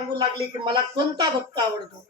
सांगू लागले की मला कोणता भक्त आवडतो.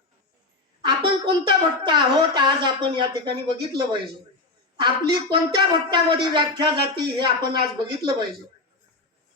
आपण कोणता भक्त आहोत आज आपण या ठिकाणी बघितलं पाहिजे. आपली कोणत्या भक्तामध्ये व्याख्या जाती हे आपण आज बघितलं पाहिजे.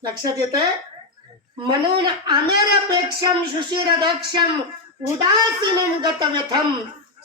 लक्षात येतंय. म्हणून अनरपेक्षम शुशिरदक्षम उदासीनं गतव्यथम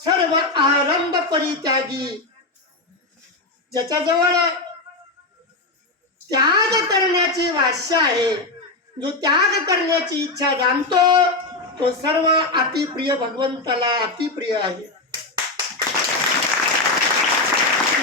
सर्व आरंभ परित्यागी. ज्याच्याजवळ त्याग करण्याची भाषा आहे, जो त्याग करण्याची इच्छा जाणतो तो सर्व अतिप्रिय भगवंताला अतिप्रिय आहे.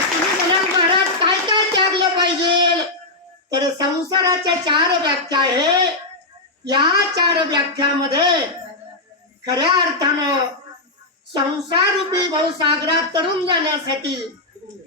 तुम्ही म्हणाल महाराज काय काय त्यागलं पाहिजे, तर संसाराच्या 4 व्याख्या आहे. या 4 व्याख्यामध्ये खऱ्या अर्थानं संसारूपी भवसागरात तरुण जाण्यासाठी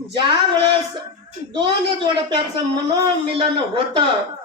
ज्या वेळेस 2 जोडप्याचं मनोमिलन होतं,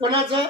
कोणाचं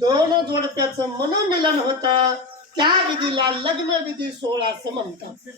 2 जोडप्याचं मनोमिलन होतं, त्या विधीला लग्न विधी 16 असं म्हणतात.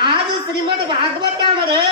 आज श्रीमद भागवतामध्ये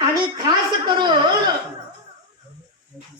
आणि खास करून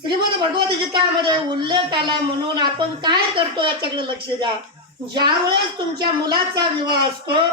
श्रीमद भगवद्गीतामध्ये उल्लेख आला. म्हणून आपण काय करतो याच्याकडे लक्ष द्या. ज्या वेळेस तुमच्या मुलाचा विवाह असतो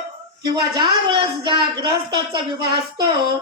किंवा ज्या वेळेस ज्या गृहस्थाचा विवाह असतो,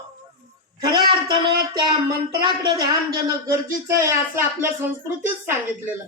खऱ्या अर्थानं त्या मंत्राकडे ध्यान देणं गरजेचं आहे असं आपल्या संस्कृतीत सांगितलेलं.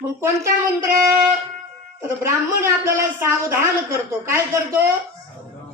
मग कोणता मंत्र, तर ब्राह्मण आपल्याला सावधान करतो. काय करतो,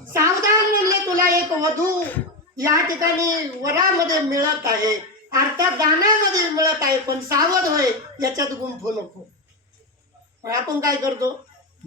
सावधान म्हणले तुला एक वधू या ठिकाणी वरामध्ये मिळत आहे, अर्थात दानामध्ये मिळत आहे, पण सावध होय, याच्यात गुंफू नको. आपण काय करतो,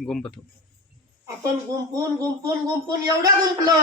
गुंफतो. आपण गुंपून एवढं गुंपलो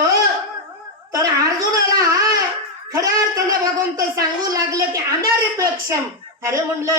तर अर्जुनाला खऱ्या अर्थानं भगवंत सांगू लागले की अनरिपेक्षम. अरे म्हणले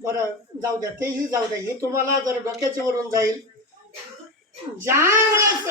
बरं जाऊ द्या, तेही जाऊ द्या, हे तुम्हाला जर डोक्याच्या वरून जाईल. ज्या वेळेस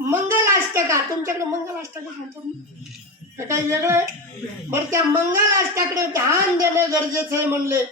मंगलाष्टका, तुमच्याकडे मंगलाष्टका म्हणतात ना, काही वेगळं. बरं त्या मंगलाष्टकाकडे ध्यान देणं गरजेचं आहे म्हणले.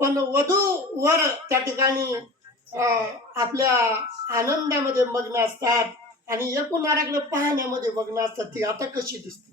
पण वधू वर त्या ठिकाणी आपल्या आनंदामध्ये मग्न असतात आणि एकूणाकडे पाहण्यामध्ये मग्न असतात. ती आता कशी दिसते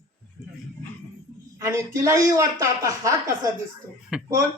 आणि तिलाही वाटतं आता हा कसा दिसतो. कोण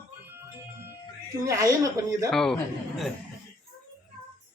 तुम्ही आहे ना पण इथं.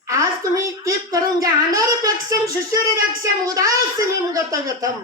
आज तुम्ही टीप करून घ्या. अनरपेक्षम शुशिरदक्षम उदासीनं गतव्यथम.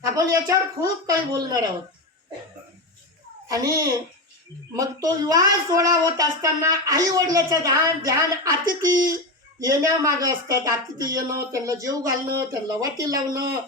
आपण याच्यावर खूप काही बोलणार आहोत. आणि मग तो विवाह सोहळा होत असताना आई वडिलाचं ध्यान अतिथी येण्यामाग असतात. अतिथी येणं, त्यांना जेव घालणं, त्यांना वाटी लावणं,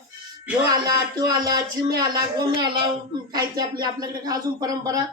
जो आला तो आला, चिमे आला, गोमे आला, काय ते आपल्याकडे अजून परंपरा